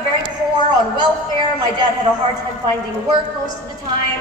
up very poor on welfare. My dad had a hard time finding work most of the time.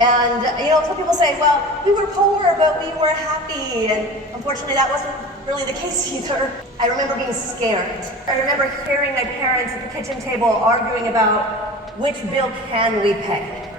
And, some people say, well, we were poor, but we were happy. And unfortunately, that wasn't really the case either. I remember being scared. I remember hearing my parents at the kitchen table arguing about which bill can we pay.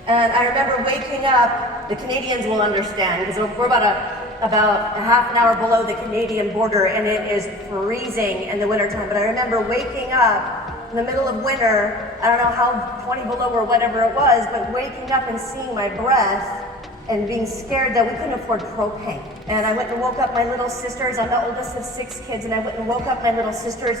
And I remember waking up, the Canadians will understand, because we're about a half an hour below the Canadian border, and it is freezing in the wintertime. But I remember waking up in the middle of winter, I don't know how, 20 below or whatever it was, but waking up and seeing my breath and being scared that we couldn't afford propane. And I went and woke up my little sisters. I'm the oldest of 6 kids, and I went and woke up my little sisters,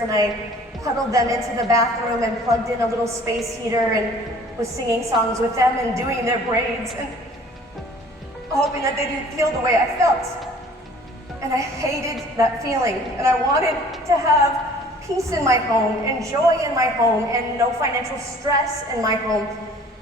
and I huddled them into the bathroom and plugged in a little space heater and was singing songs with them and doing their braids and hoping that they didn't feel the way I felt. And I hated that feeling, and I wanted to have peace in my home and joy in my home and no financial stress in my home.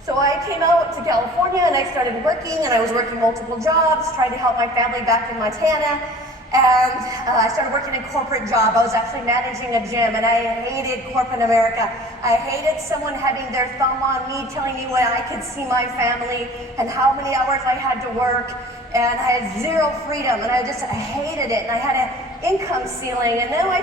So I came out to California and I started working, and I was working multiple jobs, trying to help my family back in Montana. And I started working in a corporate job. I was actually managing a gym, and I hated corporate America. I hated someone having their thumb on me, telling me when I could see my family and how many hours I had to work. And I had zero freedom, and I hated it. And I had an income ceiling. And then I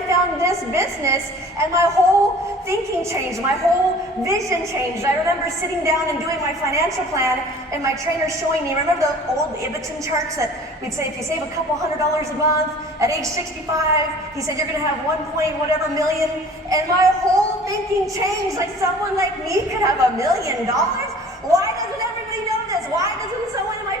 found this business, and my whole thinking changed. My whole vision changed. I remember sitting down and doing my financial plan, and my trainer showing me, remember the old Ibbotson charts that we'd say if you save a couple $100 a month at age 65, he said you're going to have 1 point whatever million. And my whole thinking changed. Like, someone like me could have $1 million? Why doesn't everybody know this? Why doesn't someone in my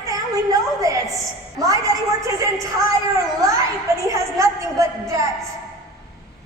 family know this? My daddy worked his entire life, but he has nothing but debt.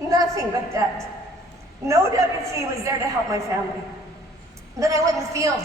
Nothing but debt. No W-2 was there to help my family. Then I went in the field,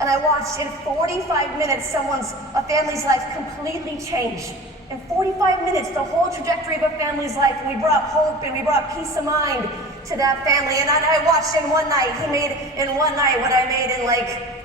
and I watched in 45 minutes a family's life completely change. In 45 minutes, the whole trajectory of a family's life, and we brought hope and we brought peace of mind to that family. And I watched in one night, he made in one night what I made in like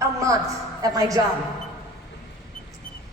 a month at my job.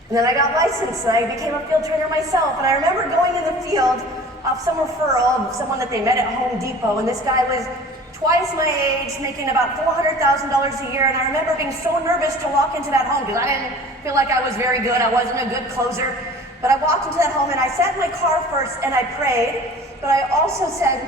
And then I got licensed, and I became a field trainer myself. And I remember going in the field off some referral of someone that they met at Home Depot, and this guy was twice my age, making about $400,000 a year. And I remember being so nervous to walk into that home because I didn't feel like I was very good. I wasn't a good closer. But I walked into that home, and I sat in my car first, and I prayed. But I also said,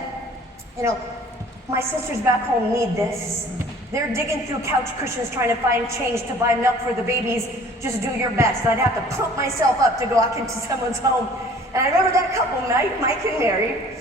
my sisters back home need this. They're digging through couch cushions trying to find change to buy milk for the babies. Just do your best. I'd have to pump myself up to go out into someone's home. And I remember that couple, Mike and Mary,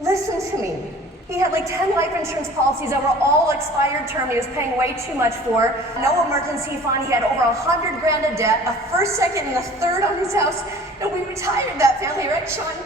listen to me. He had like 10 life insurance policies that were all expired term. He was paying way too much for. No emergency fund. He had over $100,000 of debt, a first, second, and a third on his house. And we retired that family, right, Sean?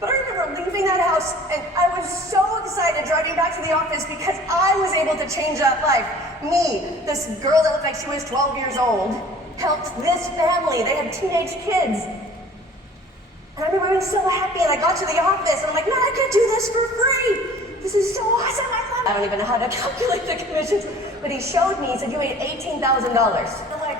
But I remember leaving that house, and I was so excited driving back to the office because I was able to change that life. Me, this girl that looked like she was 12 years old, helped this family. They had teenage kids. And I remember being so happy, and I got to the office, and I'm like, man, I could do this for free. This is so awesome. I don't even know how to calculate the commissions. But he showed me, he said, you made $18,000. I'm like,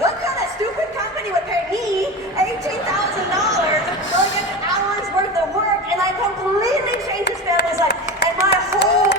what kind of stupid company would pay me $18,000 to only get an hour's worth of work? And I completely changed his family's life. And my whole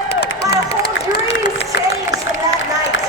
dreams changed from that night.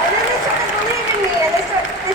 And then they started believing me, and they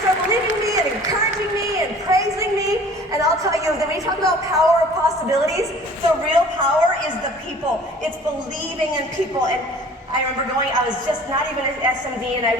started believing me and encouraging me and praising me. And I'll tell you, when we talk about power of possibilities, the real power is the people. It's believing in people. And I remember I was just not even at SMD, and I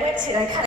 kind